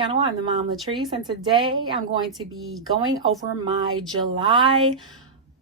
channel. I'm TheMomLatrice, and today I'm going to be going over my July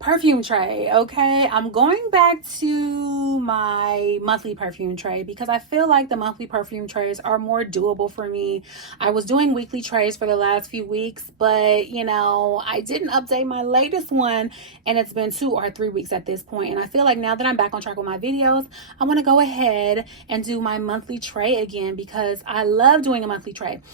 perfume tray. Okay, I'm going back to my monthly perfume tray because I feel like the monthly perfume trays are more doable for me. I was doing weekly trays for the last few weeks, but you know, I didn't update my latest one, and it's been 2 or 3 weeks at this point. And I feel like now that I'm back on track with my videos, I want to go ahead and do my monthly tray again because I love doing a monthly tray.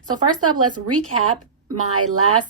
So first up, let's recap my last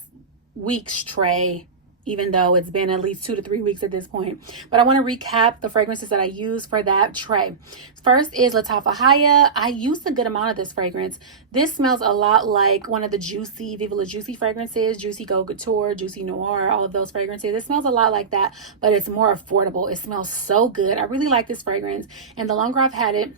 week's tray, even though it's been at least 2 to 3 weeks at this point. But I want to recap the fragrances that I used for that tray. First is Lakewood. I used a good amount of this fragrance. This smells a lot like one of the Juicy, Viva La Juicy fragrances, Juicy Gold Couture, Juicy Noir, all of those fragrances. It smells a lot like that, but it's more affordable. It smells so good. I really like this fragrance, and the longer I've had it,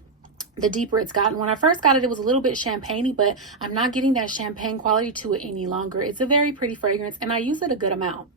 the deeper it's gotten. When I first got it, it was a little bit champagne-y, but I'm not getting that champagne quality to it any longer. It's a very pretty fragrance, and I use it a good amount.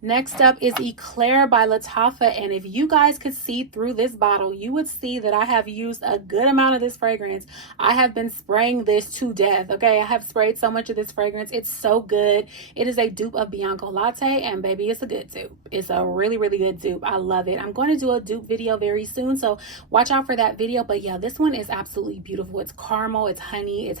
Next up is Eclair by Lakewood, and if you guys could see through this bottle, you would see that I have used a good amount of this fragrance. I have been spraying this to death, okay? I have sprayed so much of this fragrance. It's so good. It is a dupe of Bianco Latte, and baby, it's a good dupe. It's a really, really good dupe. I love it. I'm going to do a dupe video very soon, so watch out for that video. But yeah, this one is absolutely beautiful. It's caramel, it's honey, it's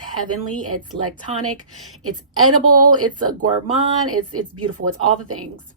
heavenly, it's lactonic, it's edible, it's a gourmand, it's beautiful. It's all the things.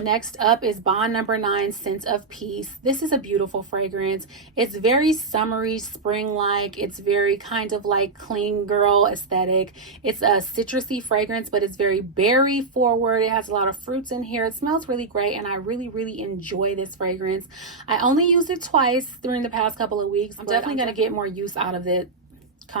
Next up is Bond Number 9 Scent of Peace. This is a beautiful fragrance. It's very summery, spring-like. It's very kind of like clean girl aesthetic. It's a citrusy fragrance, but it's very berry forward. It has a lot of fruits in here. It smells really great, and I really, really enjoy this fragrance. I only used it twice during the past couple of weeks. I'm definitely going to get more use out of it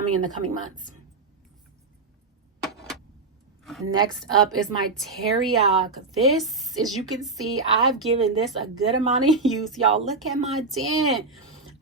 in the coming months. Next up is my Teriyaki. This, as you can see, I've given this a good amount of use. Y'all, look at my dent.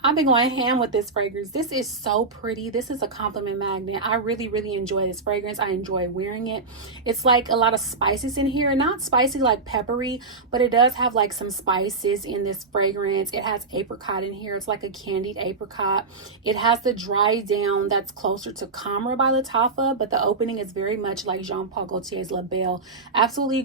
I've been going ham with this fragrance. This is so pretty. This is a compliment magnet. I really, really enjoy this fragrance. I enjoy wearing it. It's like a lot of spices in here. Not spicy like peppery, but it does have like some spices in this fragrance. It has apricot in here. It's like a candied apricot. It has the dry down that's closer to Camera by Lakewood, but the opening is very much like Jean Paul Gaultier's La Belle. Absolutely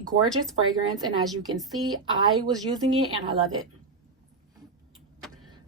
gorgeous fragrance, and as you can see, I was using it and I love it.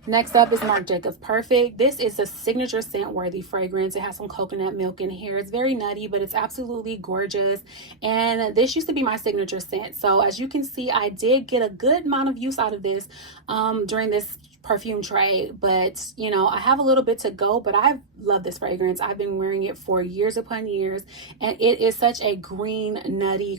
Next up is Marc Jacobs Perfect. This is a signature scent worthy fragrance. It has some coconut milk in here. It's very nutty, but it's absolutely gorgeous. And this used to be my signature scent. So as you can see, I did get a good amount of use out of this during this perfume tray, but you know, I have a little bit to go, but I love this fragrance. I've been wearing it for years upon years, and it is such a green, nutty,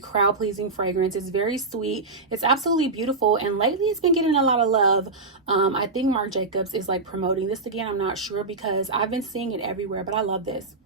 crowd-pleasing fragrance. It's very sweet. It's absolutely beautiful, and lately it's been getting a lot of love. I think Marc Jacobs is like promoting this again. I'm not sure because I've been seeing it everywhere, but I love this.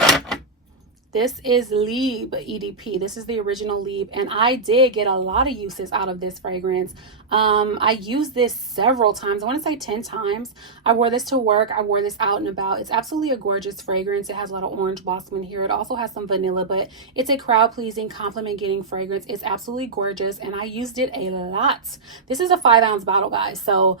This is Lieb EDP. This is the original Lieb, and I did get a lot of uses out of this fragrance. I used this several times. I want to say 10 times. I wore this to work. I wore this out and about. It's absolutely a gorgeous fragrance. It has a lot of orange blossom in here. It also has some vanilla, but it's a crowd-pleasing, compliment-getting fragrance. It's absolutely gorgeous, and I used it a lot. This is a 5-ounce bottle, guys, so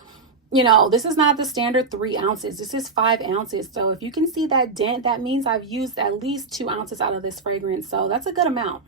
you know, this is not the standard 3 ounces. This is 5 ounces. So if you can see that dent, that means I've used at least 2 ounces out of this fragrance. So that's a good amount.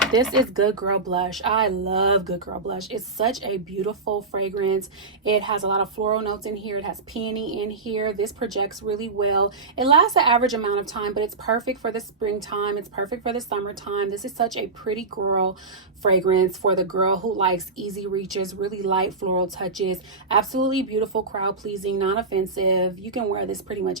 This is Good Girl Blush. I love Good Girl Blush. It's such a beautiful fragrance. It has a lot of floral notes in here. It has peony in here. This projects really well. It lasts an average amount of time, but it's perfect for the springtime. It's perfect for the summertime. This is such a pretty girl fragrance for the girl who likes easy reaches, really light floral touches. Absolutely beautiful, crowd-pleasing, non-offensive. You can wear this pretty much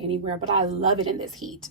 anywhere, but I love it in this heat.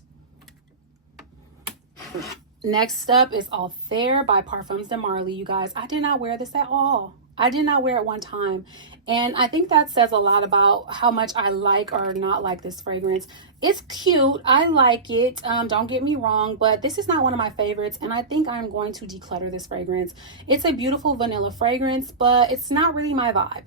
Next up is All Fair by Parfums de Marly. You guys, I did not wear this at all. I did not wear it one time, and I think that says a lot about how much I like or not like this fragrance. It's cute. I like it. Don't get me wrong, but this is not one of my favorites, and I think I'm going to declutter this fragrance. It's a beautiful vanilla fragrance, but it's not really my vibe.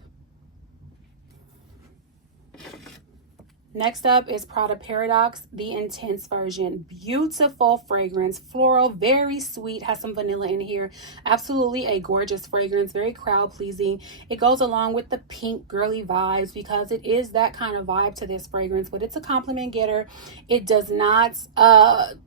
Next up is Prada Paradox, the Intense version. Beautiful fragrance, floral, very sweet, has some vanilla in here. Absolutely a gorgeous fragrance, very crowd pleasing. It goes along with the pink girly vibes because it is that kind of vibe to this fragrance, but it's a compliment getter. It does not,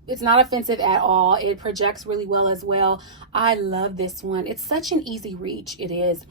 it's not offensive at all. It projects really well as well. I love this one. It's such an easy reach. It is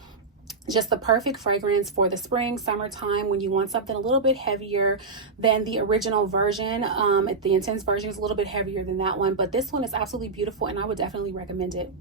just the perfect fragrance for the spring, summertime, when you want something a little bit heavier than the original version. The Intense version is a little bit heavier than that one, but this one is absolutely beautiful and I would definitely recommend it.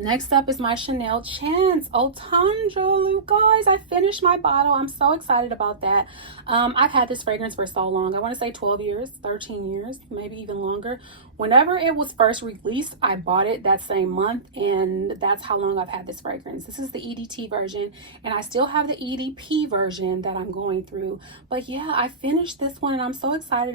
Next up is my Chanel Chance Eau Tendre. You guys, I finished my bottle. I'm so excited about that. I've had this fragrance for so long. I want to say 12 years, 13 years, maybe even longer. Whenever it was first released, I bought it that same month, and that's how long I've had this fragrance. This is the EDT version, and I still have the EDP version that I'm going through. But yeah, I finished this one, and I'm so excited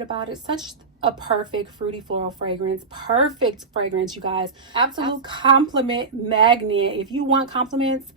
about it. Such a perfect fruity floral fragrance. Perfect fragrance, you guys. Absolute compliment magnet. If you want compliments,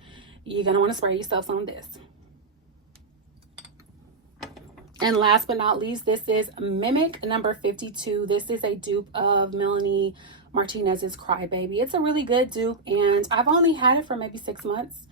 you're gonna want to spray yourself some of this. And last but not least, this is Miic number 52. This is a dupe of Melanie Martinez's Crybaby. It's a really good dupe, and I've only had it for maybe 6 months.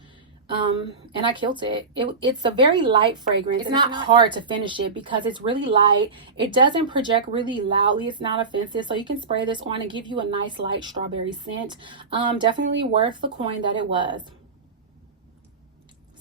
And I killed it. It's a very light fragrance. It's not hard to finish it because it's really light. It doesn't project really loudly. It's not offensive, so you can spray this on and give you a nice light strawberry scent. Definitely worth the coin that it was.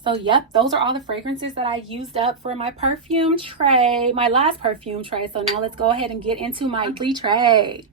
So yep, those are all the fragrances that I used up for my perfume tray, my last perfume tray. So now let's go ahead and get into my monthly tray.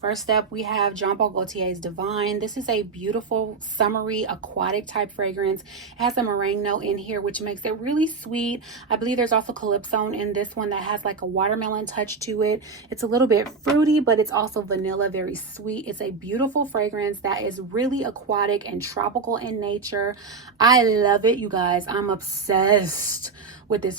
First up, we have Jean Paul Gaultier's Divine. This is a beautiful, summery, aquatic type fragrance. It has a meringue note in here, which makes it really sweet. I believe there's also calypso in this one that has like a watermelon touch to it. It's a little bit fruity, but it's also vanilla, very sweet. It's a beautiful fragrance that is really aquatic and tropical in nature. I love it, you guys. I'm obsessed with this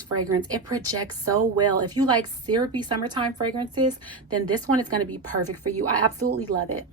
fragrance. It projects so well. If you like syrupy summertime fragrances, then this one is going to be perfect for you. I absolutely love it.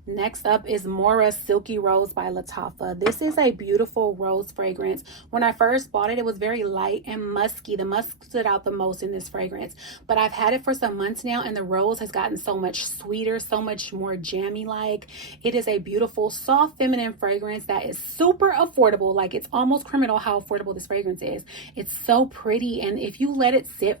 Next up is Mora Silky Rose by Lattafa. This is a beautiful rose fragrance. When I first bought it, it was very light and musky. The musk stood out the most in this fragrance. But I've had it for some months now, and the rose has gotten so much sweeter, so much more jammy-like. It is a beautiful, soft, feminine fragrance that is super affordable. Like, it's almost criminal how affordable this fragrance is. It's so pretty, and if you let it sit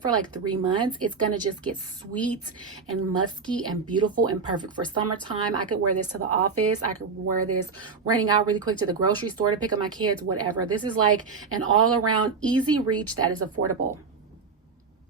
for like 3 months, it's gonna just get sweet and musky and beautiful and perfect for summertime. I could wear this to the office. I could wear this running out really quick to the grocery store to pick up my kids, whatever. This is like an all-around easy reach that is affordable.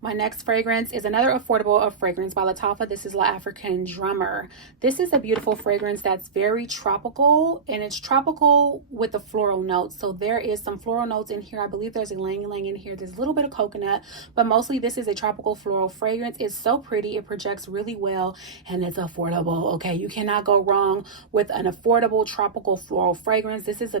My next fragrance is another affordable fragrance by Lattafa. This is La African Drummer. This is a beautiful fragrance that's very tropical, and it's tropical with the floral notes. So there is some floral notes in here. I believe there's ylang ylang in here. There's a little bit of coconut, but mostly this is a tropical floral fragrance. It's so pretty. It projects really well, and it's affordable. Okay, you cannot go wrong with an affordable tropical floral fragrance. This is a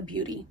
beauty.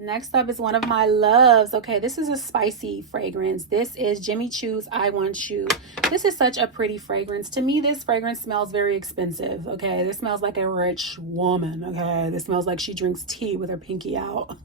Next up is one of my loves. Okay, this is a spicy fragrance. This is Jimmy Choo's I Want You. This is such a pretty fragrance. To me, this fragrance smells very expensive. Okay, this smells like a rich woman. Okay, this smells like she drinks tea with her pinky out.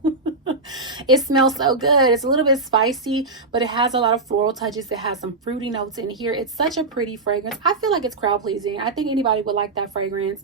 It smells so good. It's a little bit spicy, but it has a lot of floral touches. It has some fruity notes in here. It's such a pretty fragrance. I feel like it's crowd pleasing. I think anybody would like that fragrance.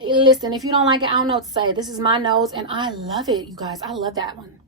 Listen, if you don't like it, I don't know what to say. This is my nose, and I love it, you guys. I love that one.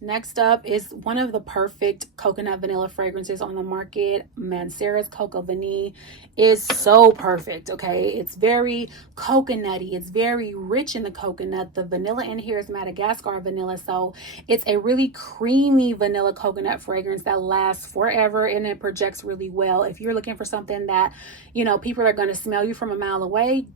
Next up is one of the perfect coconut vanilla fragrances on the market. Mancera's Coco Vanille is so perfect, okay? It's very coconutty. It's very rich in the coconut. The vanilla in here is Madagascar vanilla, so it's a really creamy vanilla coconut fragrance that lasts forever, and it projects really well. If you're looking for something that, you know, people are going to smell you from a mile away,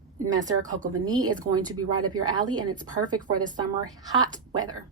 Mancera Coco Vanille is going to be right up your alley, and it's perfect for the summer hot weather.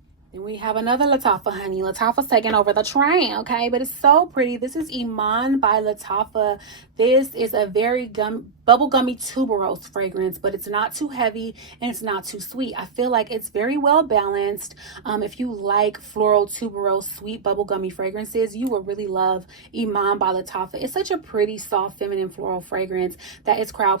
Then we have another Lattafa, honey. Lattafa's taking over the train, okay? But it's so pretty. This is Iman by Lattafa. This is a very bubblegummy tuberose fragrance, but it's not too heavy and it's not too sweet. I feel like it's very well balanced. If you like floral, tuberose, sweet, bubblegummy fragrances, you will really love Iman by Lattafa. It's such a pretty, soft, feminine floral fragrance that is crowd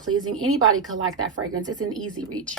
pleasing. Anybody could like that fragrance. It's an easy reach.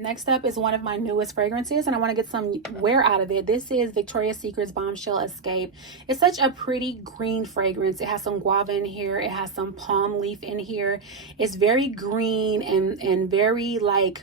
Next up is one of my newest fragrances, and I want to get some wear out of it. This is Victoria's Secret's Bombshell Escape. It's such a pretty green fragrance. It has some guava in here. It has some palm leaf in here. It's very green and very like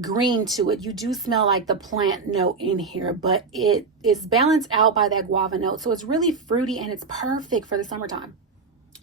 green to it. You do smell like the plant note in here, but it is balanced out by that guava note. So it's really fruity and it's perfect for the summertime.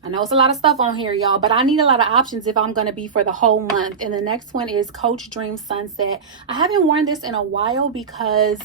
I know it's a lot of stuff on here, y'all, but I need a lot of options if I'm going to be for the whole month. And the next one is Coach Dream Sunset. I haven't worn this in a while because,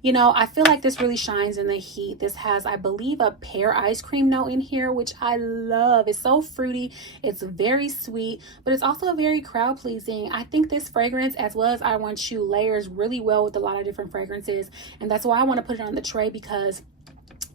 you know, I feel like this really shines in the heat. This has, I believe, a pear ice cream note in here, which I love. It's so fruity. It's very sweet, but it's also very crowd pleasing. I think this fragrance, as well as I Want You, layers really well with a lot of different fragrances. And that's why I want to put it on the tray, because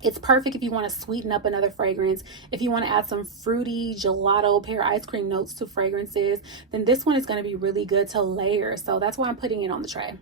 it's perfect if you want to sweeten up another fragrance. If you want to add some fruity gelato pear ice cream notes to fragrances, then this one is going to be really good to layer. So that's why I'm putting it on the tray.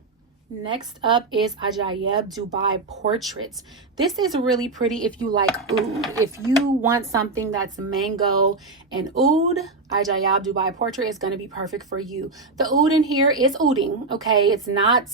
Next up is Ajaib Dubai Portraits. This is really pretty if you like oud. If you want something that's mango and oud, Ajaib Dubai Portrait is going to be perfect for you. The oud in here is ouding, okay? It's not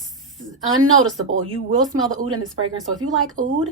unnoticeable. You will smell the oud in this fragrance. So if you like oud,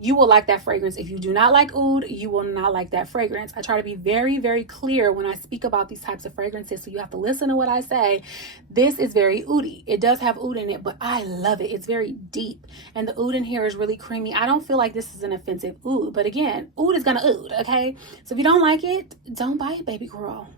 you will like that fragrance. If you do not like oud, you will not like that fragrance. I try to be very, very clear when I speak about these types of fragrances, so you have to listen to what I say. This is very oudy. It does have oud in it, but I love it. It's very deep, and the oud in here is really creamy. I don't feel like this is an offensive oud, but again, oud is gonna oud, okay? So if you don't like it, don't buy it, baby girl.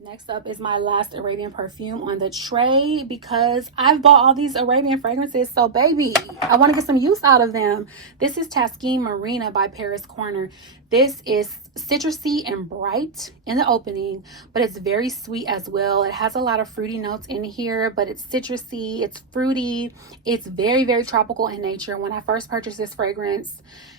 Next up is my last Arabian perfume on the tray, because I've bought all these Arabian fragrances. So baby, I want to get some use out of them. This is Taskeen Marina by Paris Corner. This is citrusy and bright in the opening, but it's very sweet as well. It has a lot of fruity notes in here, but it's citrusy, it's fruity, it's very, very tropical in nature. When I first purchased this fragrance,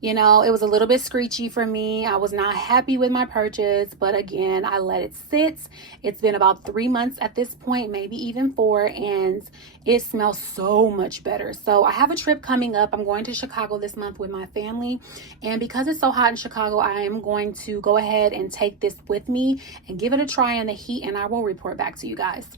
you know, it was a little bit screechy for me. I was not happy with my purchase, but again, I let it sit. It's been about 3 months at this point, maybe even 4, and it smells so much better. So I have a trip coming up. I'm going to Chicago this month with my family, and because it's so hot in Chicago, I am going to go ahead and take this with me and give it a try in the heat, and I will report back to you guys.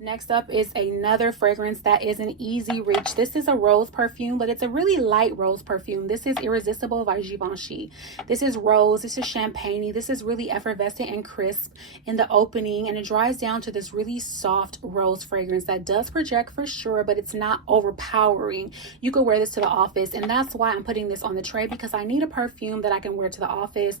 Next up is another fragrance that is an easy reach. This is a rose perfume, but it's a really light rose perfume. This is Irresistible by Givenchy. This is rose, this is champagne. This is really effervescent and crisp in the opening, and it dries down to this really soft rose fragrance that does project for sure, but it's not overpowering. You could wear this to the office, and that's why I'm putting this on the tray, because I need a perfume that I can wear to the office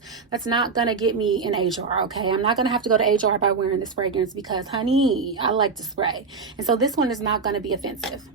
that's not gonna get me in HR, okay? I'm not gonna have to go to HR by wearing this fragrance, because honey, I like to spray, and so this one is not going to be offensive.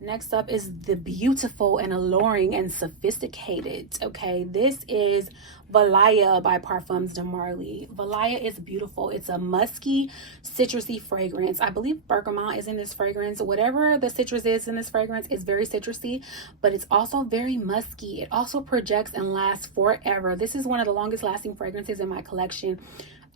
Next up is the beautiful and alluring and sophisticated, okay? This is Valaya by Parfums de Marly. Valaya is beautiful. It's a musky, citrusy fragrance. I believe bergamot is in this fragrance. Whatever the citrus is in this fragrance is very citrusy, but it's also very musky. It also projects and lasts forever. This is one of the longest lasting fragrances in my collection.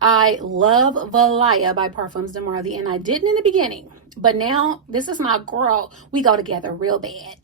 I love Valaya by Parfums de Marly, and I didn't in the beginning, but now this is my girl. We go together real bad.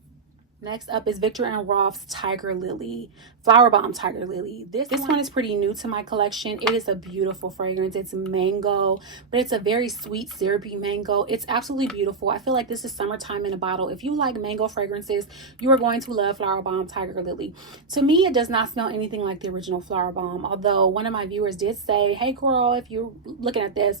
Next up is Viktor & Rolf's Tiger Lily, Flower Bomb Tiger Lily. This one is pretty new to my collection. It is a beautiful fragrance. It's mango, but it's a very sweet, syrupy mango. It's absolutely beautiful. I feel like this is summertime in a bottle. If you like mango fragrances, you are going to love Flower Bomb Tiger Lily. To me, it does not smell anything like the original Flower Bomb, although one of my viewers did say, hey girl, if you're looking at this,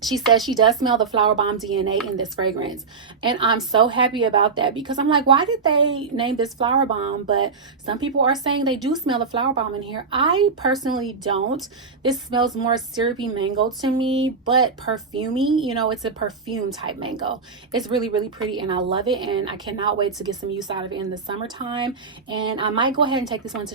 she says she does smell the Flower Bomb DNA in this fragrance. And I'm so happy about that, because I'm like, why did they name this Flower Bomb? But some people are saying they do smell the Flower Bomb in here. I personally don't. This smells more syrupy mango to me, but perfumey. You know, it's a perfume type mango. It's really, really pretty, and I love it. And I cannot wait to get some use out of it in the summertime. And I might go ahead and take this one to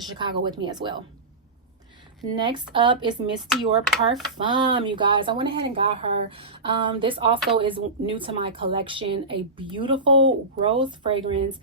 Chicago with me as well. Next up is Miss Dior Parfum, you guys. I went ahead and got her. This also is new to my collection. A beautiful rose fragrance,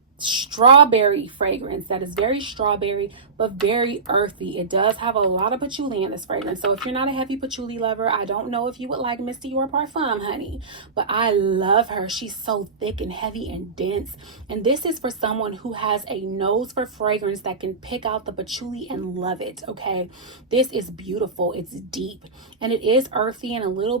strawberry fragrance that is very strawberry but very earthy. It does have a lot of patchouli in this fragrance, so if you're not a heavy patchouli lover, I don't know if you would like Miss Dior Parfum, honey, but I love her. She's so thick and heavy and dense, and this is for someone who has a nose for fragrance that can pick out the patchouli and love it, okay? This is beautiful. It's deep, and it is earthy and a little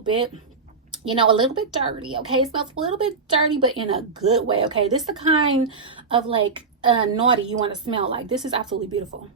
bit you know, a little bit dirty. Okay, it smells a little bit dirty, but in a good way. Okay, this is the kind of like naughty you want to smell like. This is absolutely beautiful.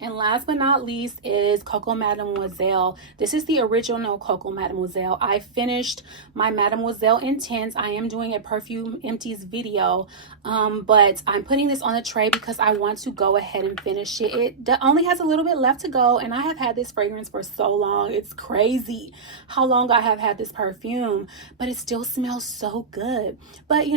And last but not least is Coco Mademoiselle. This is the original Coco Mademoiselle. I finished my Mademoiselle Intense. I am doing a Perfume Empties video, but I'm putting this on the tray because I want to go ahead and finish it. It only has a little bit left to go, and I have had this fragrance for so long. It's crazy how long I have had this perfume, but it still smells so good. But, you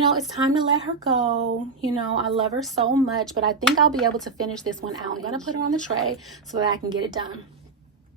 know, it's time to let her go. You know, I love her so much, but I think I'll be able to finish this one out. I'm going to put her on the tray so that I can get it done.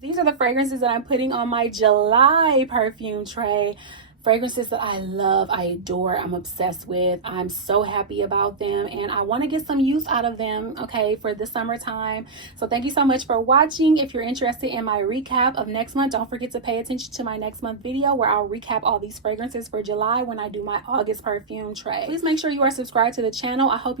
These are the fragrances that I'm putting on my July perfume tray. Fragrances that I love, I adore, I'm obsessed with. I'm so happy about them, and I want to get some use out of them, okay, for the summertime. So thank you so much for watching. If you're interested in my recap of next month, don't forget to pay attention to my next month video where I'll recap all these fragrances for July when I do my August perfume tray. Please make sure you are subscribed to the channel. I hope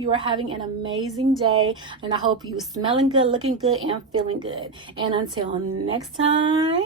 you are having an amazing day, and I hope you smelling good, looking good, and feeling good. And until next time,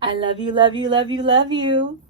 I love you, love you, love you, love you.